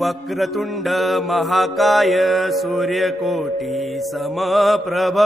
वक्रतुंड महाकाय सूर्यकोटी समप्रभ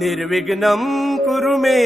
निर्विघ्नं कुरु मे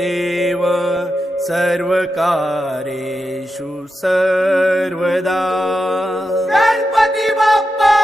देव सर्वकार्येषु सर्वदा। गणपती बाप्पा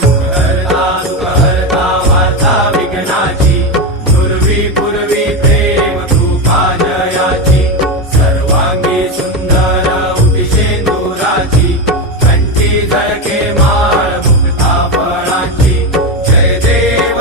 सुखहर्ता सुखहर्ता वार्ता विघ्नाची पूर्वी पूर्वी प्रेम कृपा जयाची सर्वांगी सुंदर उदिशेंदुराची कंठी झळके माळ मुक्ता फळाची जय देव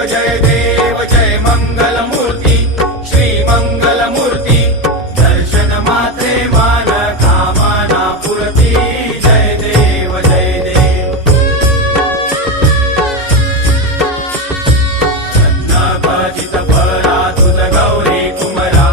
जय मंगलमूर्ती श्री मंगलमूर्ती दर्शन मात्रे मान कामना पूर्ती जय देव जय देव। चंदनाचित भरा तुझ गौरी कुमरा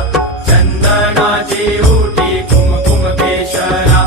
चंदनाची उटी कुमकुम केशरा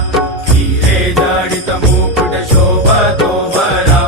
हिरे जडित मुकुट शोभतो भरा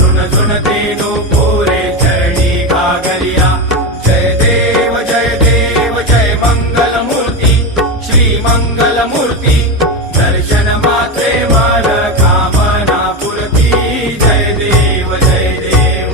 ऋणझुणते नुपुरे चरणी घागरिया जय देव जय मंगलमूर्ती श्री मंगलमूर्ती दर्शन मात्रे मन कामना पूर्ती जय देव जय देव।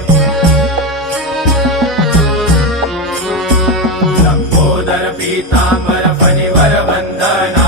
लंबोदर पीतांबर फणीवर वंदना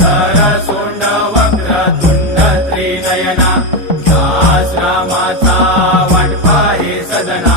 सरसोंड वक्रतुंड त्रिनयना दास रामाचा वाटपा हे सदना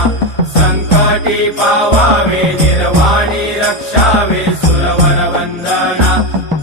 संकटी पावावे निर्वाणी रक्षावे सुरवर वंदना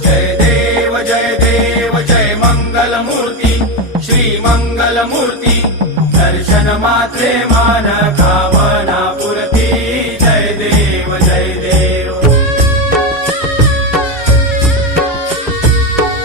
जय देव जय मंगलमूर्ती श्री मंगलमूर्ती दर्शन मात्रे मान कामना पूर्ती जय देव जय देव।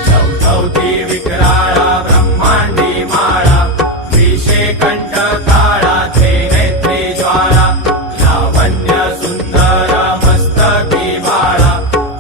चौथौती विक्राळा ब्रह्मांडी माळा विषे कंठ काळा त्रिनेत्री ज्वाला लावण्य सुंदर मस्तकी बाळा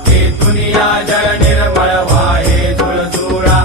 हे दुनिया जय निर्मळ वाहे झुळझुळा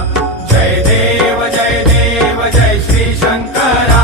जय देव जय श्री शंकरा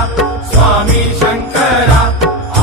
स्वामी शंकरा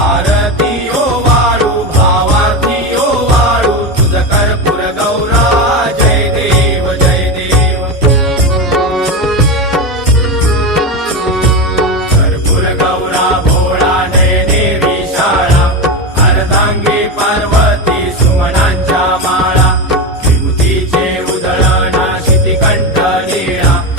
आरती ओ वाळू भावार्थी ओ वाळू तुझ कर्पूर गौरा जय देव जय देव। कर्पूर गौरा भोळा नयने विशाळा अर्धांगी पार्वती सुमनांच्या माळा विभूतीचे उधळण शितिकंठ लीळा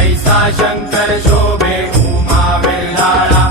ऐसा शंकर शोभे उमा वेल्हाळा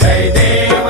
जय देव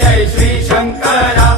जय श्री शंकरा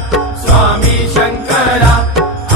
स्वामी शंकरा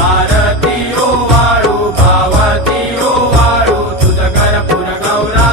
आरती ओ वाळू भावती ओ वाळू तुझ कर्पूर गौरा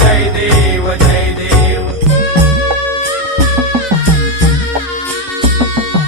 जय देव जय देव।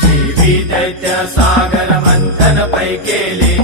देवी दैत्य सागर मंथन पै केले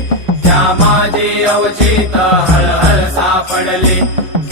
त्या माझे अवचित हळहळ सापडले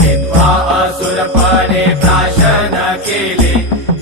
विद्वा असुरपणे प्राशन केले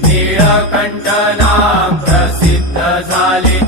नीळकंठ नाम प्रसिद्ध झाले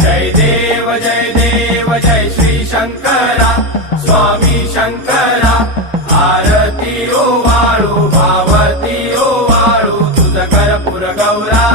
जय देव जय श्री शंकरा स्वामी शंकरा आरती ओ वाळू भावती ओ वाळू तुझ कर्पूर गौरा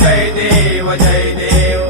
जय देव जय देव।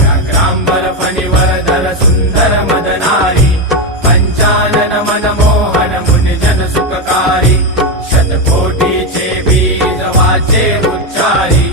व्याघ्रांबर फणीवर धर सुंदर मदनारी पंचानन मनमोहन मुनिजन सुखकारी शतकोटीचे बीज वाचे उच्चारी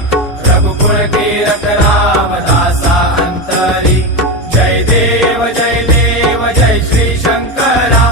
रघुकुळ कीरत रामदासा अंतरी जय देव जय श्री शंकरा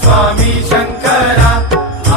स्वामी शंकरा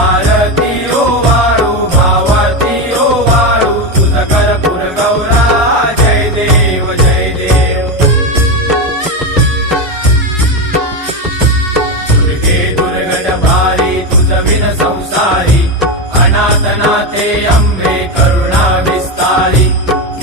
आरती ओ वाळू भावती ओ वाळू तुझ कर्पूर गौरा जय देव जय देव। दुर्गे दुर्गड भारी तुझ विन संसारी अनाथनाथे अंबे करुणा विस्तारी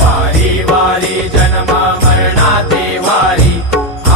वारी वारी जन्म मरणाते वारी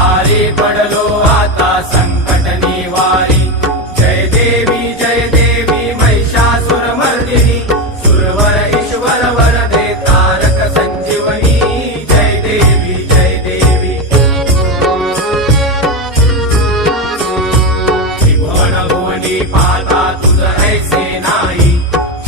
आरी पडलो आता संकट निवारी जय देवी महिषासुर मर्दिनी सुरवर ईश्वर वरदे तारक संजीवनी जय देवी त्रिभुवन भुवनी पाता तुझ ऐसे नाही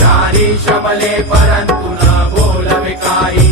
चारी शमले परंतु न बोलवे काही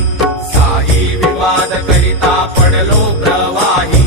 साई विवाद करिता पडलो प्रवाही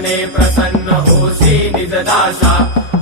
दर्शने प्रसन्न होसी निजदासा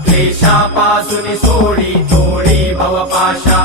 क्लेशापासून सोडी तोडी भवपाशा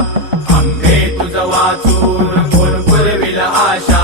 अंबे तुझ वाचून कोण पुरविल आशा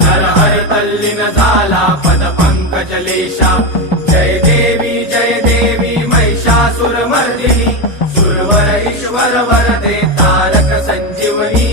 नरहर तल्लीन झाला पद पंकजलेशा जय देवी महिषासुरमर्दिनी सुरवर ईश्वर वरदे तारक संजीवनी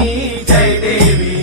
जय देवी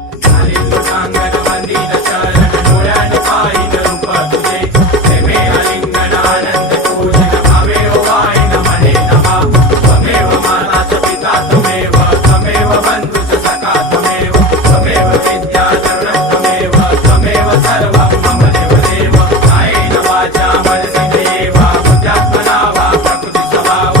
झाली लोकांगण वंदित चरण डोळ्याने पाहिन रूप तुझे प्रेमे आलिंगन आनंद पूजन भावे वाहिन म्हणे नमा त्वमेव माताच पिता त्वमेव त्वमेव बंधुच सखा त्वमेव त्वमेव विद्याधरण त्वमेव त्वमेव सर्वं मम देवदेव कायेन वाचा मनसेन्द्रियेव बुद्ध्यात्मना वा प्रकृति स्वभाव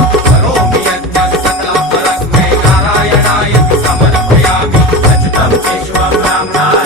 करोमि यज्ञं सकलं परस्मै नारायणाय समर्पयामि अच्युतं केशवं ब्रह्मणा